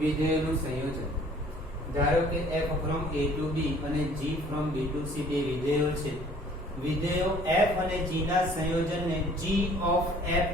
વિધેયોનું સંયોજન. ધારો કે f from a to b અને g from b to c બે વિધેયો છે. વિધેયો f અને g ના સંયોજનને g of f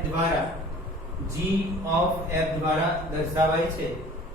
દ્વારા દર્શાવાય છે.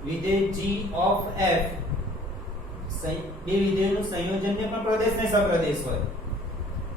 વિધેય g of f બે વિધેયોનું સંયોજનને પણ પ્રદેશ ને સપ્રદેશ હોય.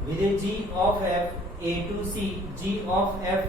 વિધેય g of f a to c, g of f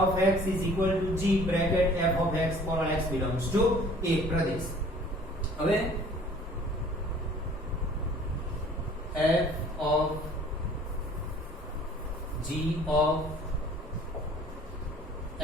of x is equal to g bracket f of x for x belongs to a પ્રદેશ. હવે f of g of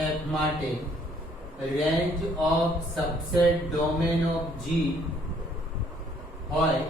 f માટે range of subset domain of g હોય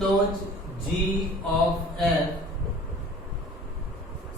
તો જ g of f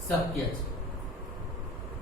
શક્ય છે.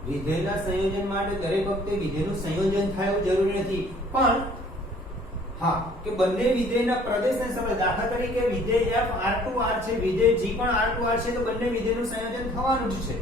વિધેયના સંયોજન માટે દરેક વખતે વિધેયનું સંયોજન થાય એવું જરૂરી નથી, પણ હા કે બંને વિધેયના પ્રદેશને સમય. દાખલા તરીકે વિધેય f r2r છે, વિધેય g પણ r2r છે, તો બંને વિધેયનું સંયોજન થવાનું જ છે.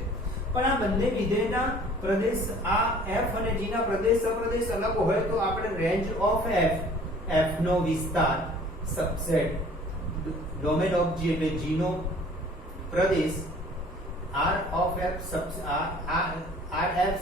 પણ આ બંને વિધેયના પ્રદેશ, આ f અને g ના પ્રદેશ સપ્રદેશ અલગ હોય તો આપણે રેન્જ ઓફ f નો વિસ્તાર સબસેટ ડોમેન ઓફ g એટલે g no Pradesh r of f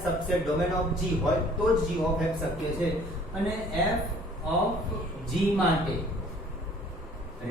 subset domain of g હોય તો જ g of f શક્ય છે. અને f of g માટે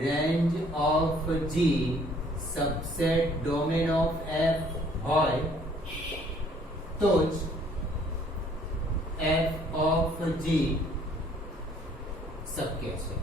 range of g subset domain of f હોય તો જ f of g શક્ય છે.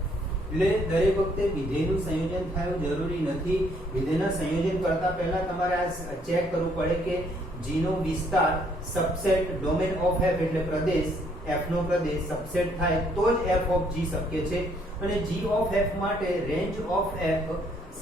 એટલે દરેક વખતે વિધેયનું સંયોજન થાય જરૂરી નથી. વિધેયના સંયોજન કરતા પહેલા તમારે આ ચેક કરવું પડે કે g નો વિસ્તાર સબસેટ ડોમેન ઓફ f એટલે પ્રદેશ f નો પ્રદેશ સબસેટ થાય તો જ f of g શક્ય છે. અને g of f માટે range of f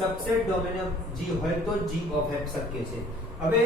subset domain of g હોય તો g of f શક્ય છે. હવે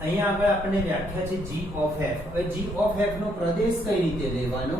અહીંયા આગળ આપણને વ્યાખ્યા છે g of f. હવે g of f નો પ્રદેશ કઈ રીતે લેવાનો?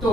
તો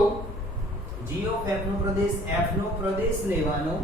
g of f no Pradesh f નો પ્રદેશ લેવાનો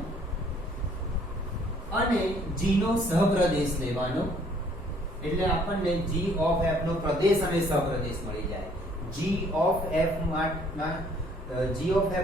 અને g નો સહપ્રદેશ લેવાનો. એટલે આપણને g of f નો પ્રદેશ અને સહપ્રદેશ મળી જાય. g of f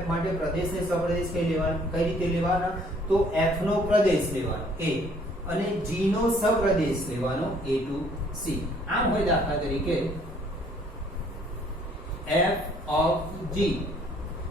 માટે પ્રદેશ ને સહપ્રદેશ કઈ રીતે લેવાના? તો f નો પ્રદેશ લેવાનો a અને g નો સહપ્રદેશ લેવાનો a to c. આમ હોય દાખલા તરીકે f of g,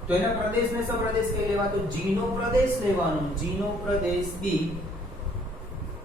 તો એના પ્રદેશ ને સપ્રદેશ કઈ લેવા? તો g નો પ્રદેશ લેવાનો, g નો પ્રદેશ b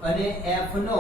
અને f નો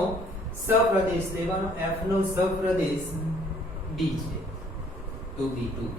સપ્રદેશ લેવાનો, f નો સપ્રદેશ d છે તો b to b.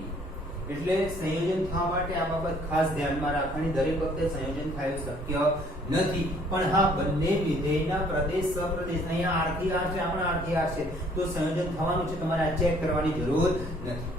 એટલે સંયોજન થવા માટે આ બાબત ખાસ ધ્યાનમાં રાખવાની. દરેક વખતે સંયોજન થાય શક્ય નથી, પણ હા બંને વિધેયના પ્રદેશ સપ્રદેશ, અહીંયા r થી r છે, આપણા r થી r છે, તો સંયોજન થવાનું છે. તમારે આ ચેક કરવાની જરૂર નથી.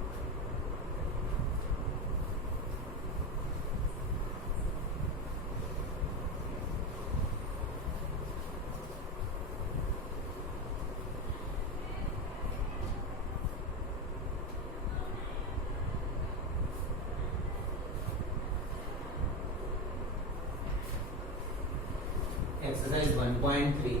Exercise 1.3.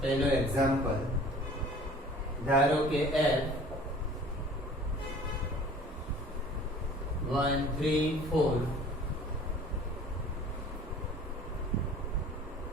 પહેલો એક્ઝામ્પલ. ધારો કે f 1 3 4,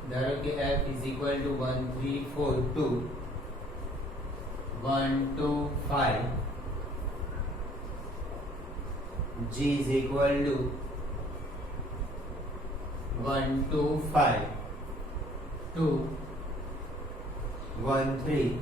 ધારો કે f is equal to 1 3 4 2 1 2 5, g is equal to 1 2 5 2 1 3,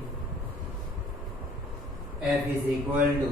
f is equal to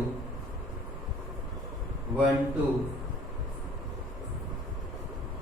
1 2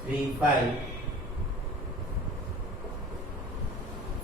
3 5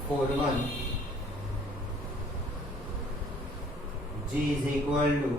4 1, g is equal to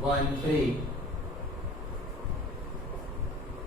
1 3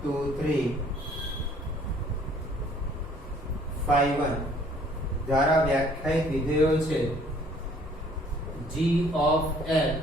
2 3 5 1. દ્વારા વ્યાખ્યાયિત વિધેયો છે g of f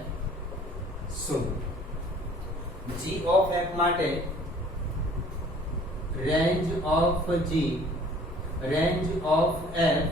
શું? g of f માટે range of f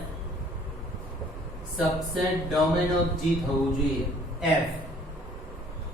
subset domain of g થવું જોઈએ.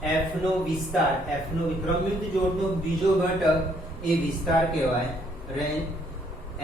f નો વિસ્તાર, f નો ક્રમયુક્ત જોડનો બીજો ઘટક એ વિસ્તાર કહેવાય. રેન્જ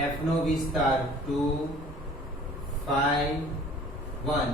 f નો વિસ્તાર 2 5 1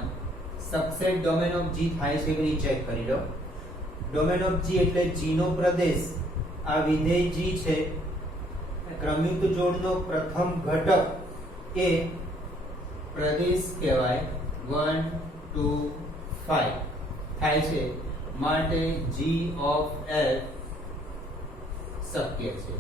સબસેટ ડોમેન ઓફ g થાય છે કે ચેક કરી લો. ડોમેન ઓફ g એટલે g નો પ્રદેશ. આ વિધેય g છે, ક્રમયુક્ત જોડનો પ્રથમ ઘટક એ પ્રદેશ કહેવાય. 1 2 5 થાય છે માટે g of f શક્ય છે.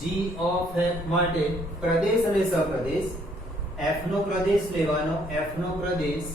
g of f માટે પ્રદેશ અને સપ્રદેશ, f નો પ્રદેશ લેવાનો, f નો પ્રદેશ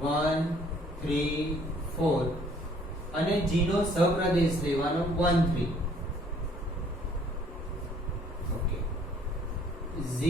1 3 4 અને g નો સપ્રદેશ લેવાનો 1 3. Okay, g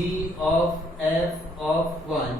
of f of 1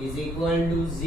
is equal to g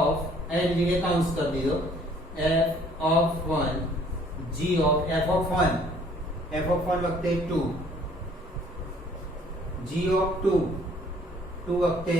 of એની જગ્યાએ કાઉન્સ કરી દીધો. f of 1 g of f of 1 વખતે 2, g of 2 વખતે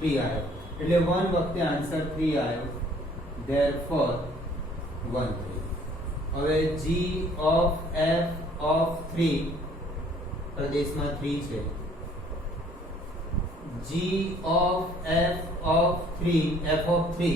3 આવ્યો એટલે 1 વખતે આન્સર 3 આવ્યો. therefore 1 3. હવે g of f of 3 પ્રદેશમાં 3 છે. g of f of 3 f of 3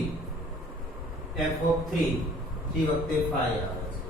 3 વખતે 5 આવે છે.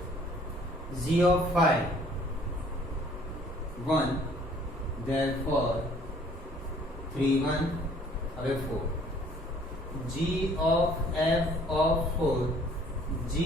g of 5 1, therefore 3 1. હવે 4. g of f of 4 g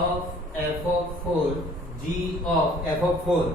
of f of 4 g of f of 4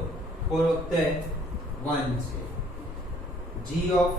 વખતે 1 છે. g of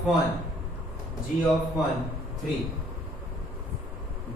1 3,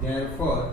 therefore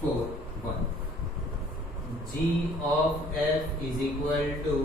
4 1. g of f is equal to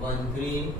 1 3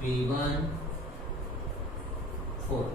3 1 4.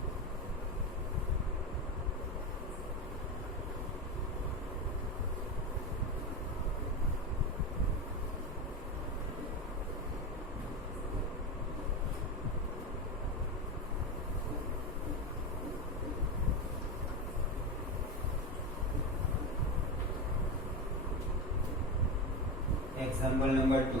Example number 2.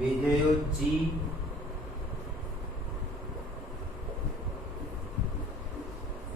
વિધેયો g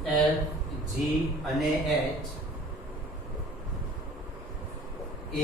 f g અને h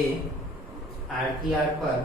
એ r થી r પર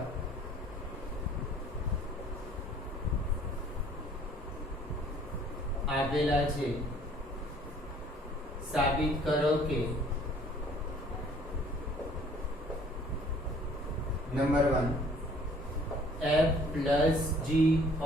આપેલા છે. સાબિત કરો કે number 1 f plus g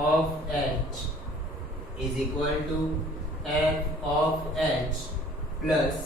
of h is equal to f of h plus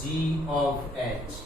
g of h.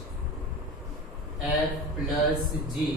f plus g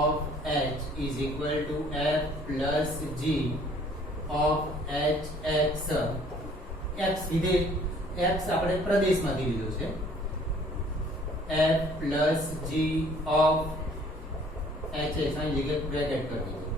of h is equal to f plus g of h x. x વિધેય x આપણે પ્રદેશમાંથી લીધો છે. f plus g of h x ની જગ્યાએ bracket કરી દીધું.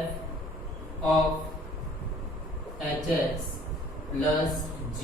f of h x plus g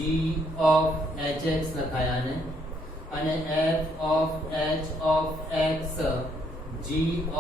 of h x લખાયા અને f of h of x g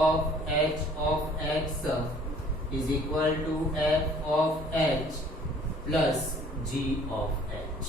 of h of x is equal to f of h plus g of h.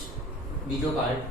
બીજો part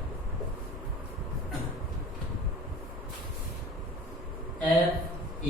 f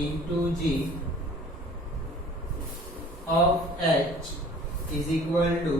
into g of h is equal to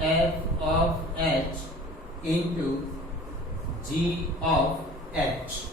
f of h into g of h.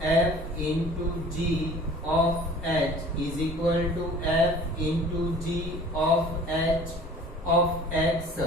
f into g of h is equal to f into g of h of x,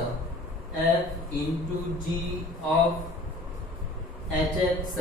f into g of hx,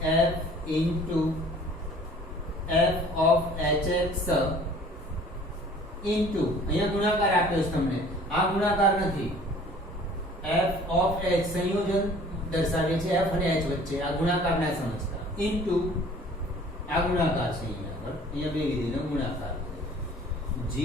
f into f of hx into અહીંયા ગુણાકાર આપ્યો છે તમને, આ ગુણાકાર નથી, f of h સંયોજન દર્શાવે છે f અને h વચ્ચે, આ ગુણાકાર ના સમજતા, into આ ગુણાકાર છે અહીંયા આગળ, અહીંયા બે વિધેયનો ગુણાકાર g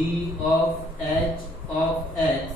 of h of x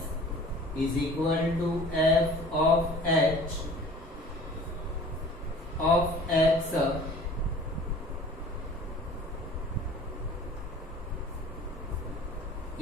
is equal to f of h of x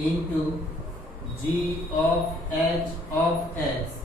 into g of h of x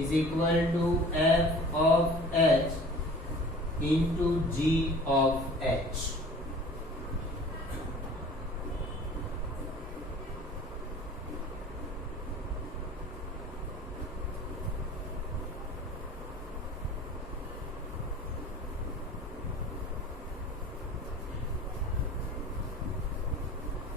is equal to f of h into g of h.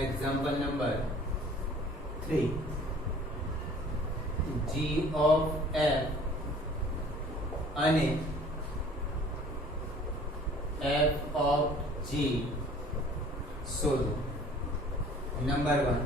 Example number 3. G of f અને f of g શોધો. Number 1,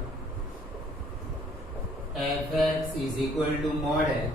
fx is equal to mod x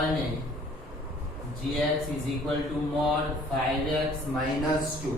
અને gx is equal to mod 5x minus 2.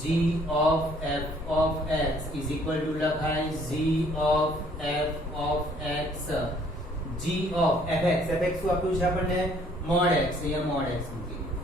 g of f of x is equal to લખાય g of f of x, g of fx, fx શું આપ્યું છે આપણને mod x, અહીંયા mod x મૂકી દીધું.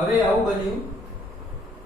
હવે આવું બન્યું,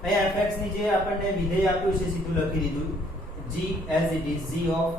અહીંયા fx ની જે આપણને વિધેય આપ્યું છે સીધું લખી દીધું, g as it is, g of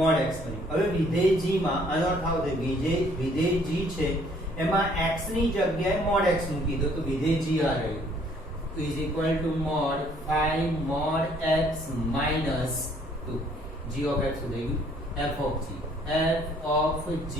mod x બન્યું. હવે વિધેય g માં આનો અર્થ આવો થાય, વિધેય g છે એમાં x ની જગ્યાએ mod x મૂકી દો તો વિધેય g આ રહ્યું, is equal to mod 5 mod x minus 2. g of x हो जाएगी f of g, f of g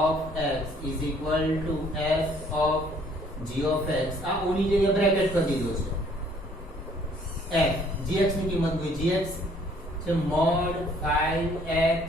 of x is equal to f of g of x, આ ઓની જગ્યાએ બ્રેકેટ કરી દીધો છે, f gx ની કિંમત હોય, gx છે mod 5x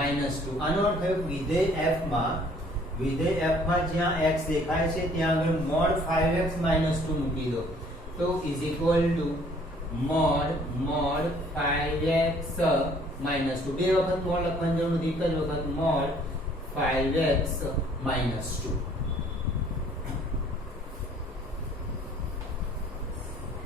minus 2. આનો અર્થ થયો વિધેય f માં જ્યાં x દેખાય છે ત્યાં આગળ mod 5x minus 2 મૂકી દો તો is equal to mod 5x minus 2. બે વખત mod લખવાની જરૂર નથી, એક જ વખત mod 5x minus 2.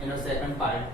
એનો second part,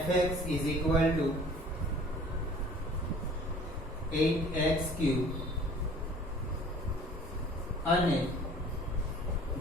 fx is equal to 8x cube અને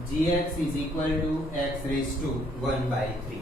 gx is equal to x raised to 1 by 3.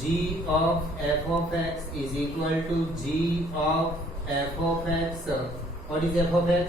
g of f of x is equal to g of f of x. What is f of x?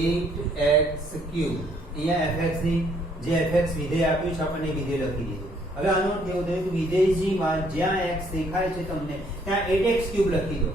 8x cube. અહીંયા fx ની જે fx વિધેય આપ્યું છે આપણને વિધેય લખી દીધું. હવે આનો અર્થ એવો થયો કે વિધેય g માં જ્યાં x દેખાય છે તમને ત્યાં 8x ક્યુબ લખી દો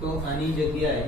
તો આની જગ્યાએ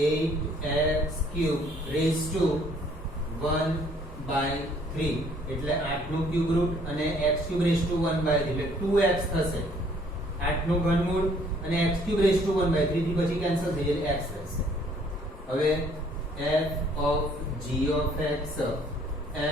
8x cube raise to 1 by 3 એટલે 8 નું ક્યુબ રૂટ અને x cube raise to 1 by 3 એટલે 2x થશે, 8 નું ઘનમૂળ અને x cube raise to 1 by 3 થી પછી કેન્સલ થઈ જાય x રહેશે. હવે f of g of x,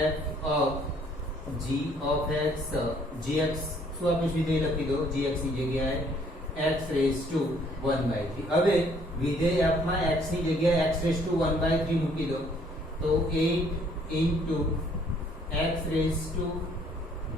f of g of x, gx શું આપણે વિધેય લખી દો, gx ની જગ્યાએ x raised to 1 by 3. હવે વિધેય f માં x ની જગ્યાએ x raised to 1 by 3 મૂકી દો તો 8 into x raised to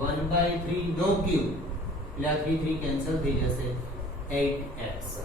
1 by 3 no cube એટલે આ 3 3 કેન્સલ થઈ જશે 8x.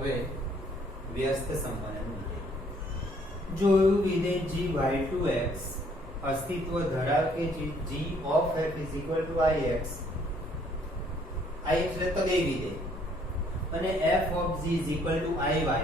હવે વ્યસ્ત સંબંધન વિધેય જો એવું વિધેય g(y2x) અસ્તિત્વ ધરાવે કે g of f is equal to ix એટલે તદેય વિધેય અને f of g is equal to iy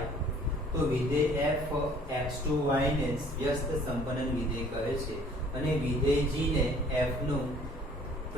તો વિધેય f x2y ને વ્યસ્ત સંબંધન વિધેય કહે છે અને વિધેય g ને f નું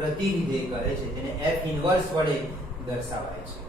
પ્રતિવિધેય કહે છે જેને f ઇન્વર્સ વડે દર્શાવાય છે.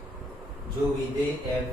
જો વિધેય f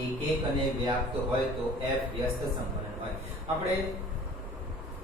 એકક અને વ્યાપ્ત હોય તો f વ્યસ્ત સંપન્ન હોય. આપણે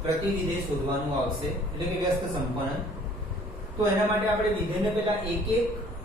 પ્રતિવિધેય શોધવાનું આવશે એટલે કે વ્યસ્ત સંપન્ન. તો એના માટે આપણે વિધેયને પહેલા એકક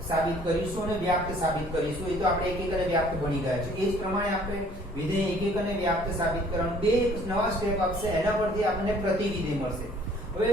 સાબિત કરીશું અને વ્યાપ્ત સાબિત કરીશું. એ તો આપણે એકક અને વ્યાપ્ત ભણી ગયા છે. એ જ પ્રમાણે આપણે વિધેય એકક અને વ્યાપ્ત સાબિત કરવાનું બે નવા સ્ટેપ આપશે. એના પરથી આપણને પ્રતિવિધેય મળશે. હવે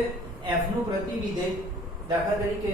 f નું પ્રતિવિધેય દાખલા તરીકે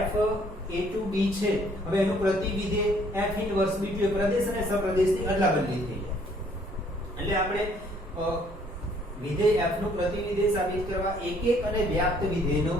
f a to b છે. હવે એનું પ્રતિવિધેય f ઇન્વર્સ b to પ્રદેશ અને સપ્રદેશની અદલાબદલી થઈ જાય. એટલે આપણે વિધેય f નું પ્રતિવિધેય સાબિત કરવા એકક અને વ્યાપ્ત વિધેયનો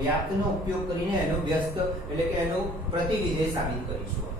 વ્યાપ્તનો ઉપયોગ કરીને એનો વ્યસ્ત એટલે કે એનો પ્રતિવિધેય સાબિત કરીશું.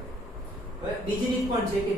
હવે બીજી રીત પણ છે કે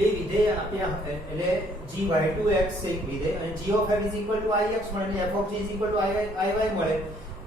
બે વિધેય આપ્યા એટલે g(y2x) છે એક વિધેય અને g of f is equal to ix મળે અને f of g is equal to iy મળે.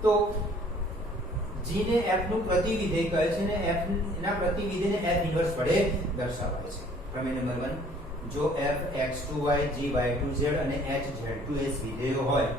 તો g ને f નું પ્રતિવિધેય કહે છે અને f ના પ્રતિવિધેયને f ઇન્વર્સ વડે દર્શાવાય છે. પ્રમેય નંબર 1 જો f x2y g(y2z) અને h z2s વિધેયો હોય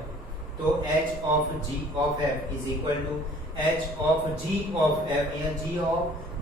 તો h of g of f is equal to h of g of f. અહીંયા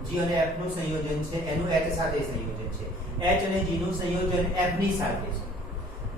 g અને f નું સંયોજન છે એનું h સાથે સંયોજન છે. h અને g નું સંયોજન f ની સાથે છે.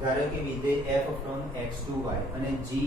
ધારો કે વિધેય f from x to y અને g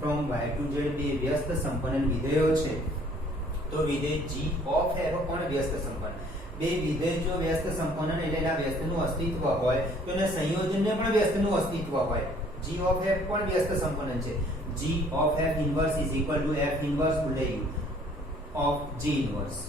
from y to z બે વ્યસ્ત સંપન્ન વિધેયો છે. તો વિધેય g of f પણ વ્યસ્ત સંપન્ન. બે વિધેય જો વ્યસ્ત સંપન્ન એટલે એના વ્યસ્તનું અસ્તિત્વ હોય તો એના સંયોજનને પણ વ્યસ્તનું અસ્તિત્વ હોય. g of f પણ વ્યસ્ત સંપન્ન છે. g of f inverse is equal to f inverse ભૂલાયું of g inverse.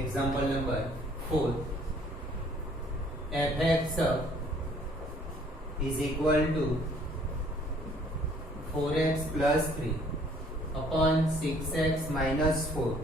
Example number 4 fx is equal to 4x plus 3 upon 6x minus 4.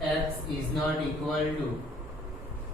X is not equal to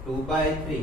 2/3.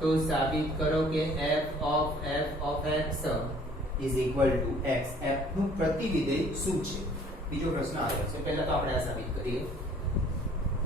तो साबित करो कि f of x is equal to x. f નું પ્રતિવિધેય શું છે? બીજો પ્રશ્ન આવ્યો છે. પહેલા તો આપણે આ સાબિત કરીએ.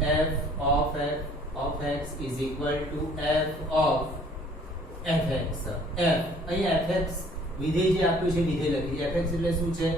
f of x is equal to f of fx. f અહીં fx વિધેય જે આપ્યું છે વિધેય લખી. fx એટલે શું છે?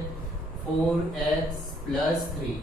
4x plus 3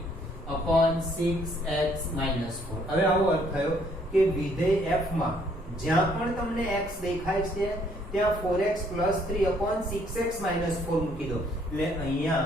upon 6x minus 4. હવે આવો અર્થ થયો કે વિધેય f માં જ્યાં પણ તમને x દેખાય છે ત્યાં 4x plus 3 upon 6x minus 4 મૂકી દો. એટલે અહીંયા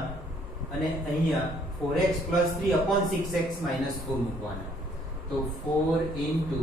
અને અહીંયા 4x plus 3 upon 6x minus 4 મૂકવાના. તો 4 into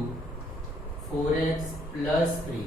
4x plus 3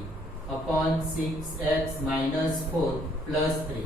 upon 6x minus 4 plus 3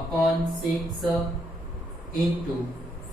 upon 6 into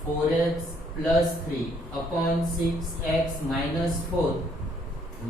4x plus 3 upon 6x minus 4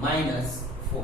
minus 4.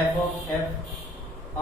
f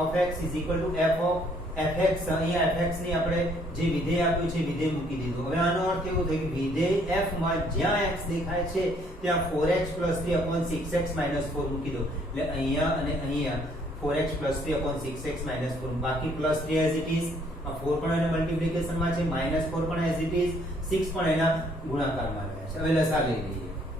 of x is equal to f of fx. અહીંયા fx ની આપણે જે વિધેય આપ્યું છે વિધેય મૂકી દીધું. હવે આનો અર્થ એવો થાય કે વિધેય f માં જ્યાં x દેખાય છે ત્યાં 4x plus 3 upon 6x minus 4 મૂકી દો. એટલે અહીંયા અને અહીંયા 4x plus 3 upon 6x minus 4 બાકી plus 3 as it is. આ 4 પણ એના મલ્ટીપ્લિકેશન માં છે, minus 4 પણ as it is, 6 પણ એના ગુણાકારમાં રહે છે. હવે લસા લઈ લઈએ.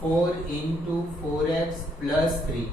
4 into 4x plus 3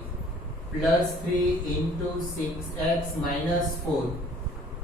plus 3 into 6x minus 4,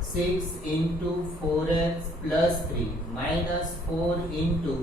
6 into 4x plus 3 minus 4 into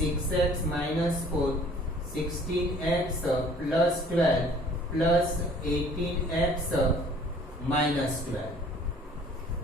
6x minus 4, 16x plus 12 plus 18x minus 12,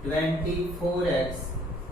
24x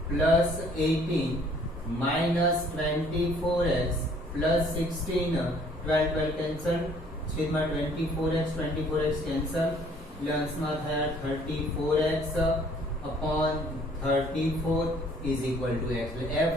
plus 18 minus 24x plus 16, 12 12 cancel, છેદમાં 24x cancel, એટલે અંશમાં થયા 34x upon 34 is equal to x, એટલે f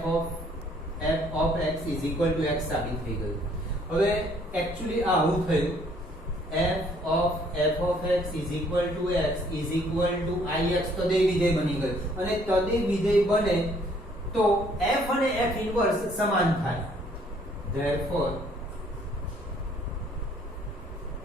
of x is equal to x સાબિત થઈ ગયું. હવે actually આવું થયું, f of x is equal to x is equal to ix તદેય વિધેય બની ગયું, અને તદેય વિધેય બને તો f અને f ઇન્વર્સ સમાન થાય. therefore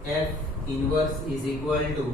f inverse is equal to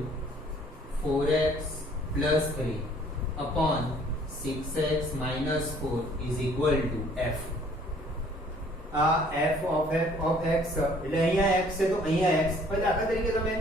4x plus 3 upon 6x minus 4 is equal to f. આ f of x એટલે અહીંયા x છે તો અહીંયા x, પછી દાખલા તરીકે તમે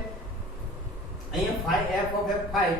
અહીંયા 5 f of f 5,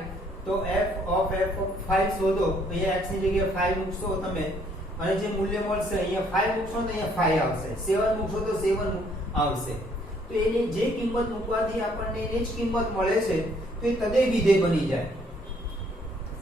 તો f of 5 શોધો, અહીંયા x ની જગ્યાએ 5 મૂકશો તમે, અને જે મૂલ્ય મળશે અહીંયા 5 મૂકશો તો અહીંયા 5 આવશે, 7 મૂકશો તો 7 આવશે. તો એની જે કિંમત મૂકવાથી આપણને એની જ કિંમત મળે છે, તો એ તદેય વિધેય બની જાય.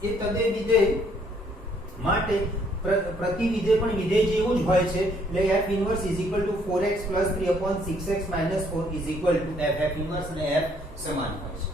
એ તદેય વિધેય માટે પ્રતિ વિધેય પણ વિધેય જેવું જ હોય છે, એટલે f inverse is equal to 4x 3 upon 6x 4 is equal to f. f inverse અને f સમાન હોય છે.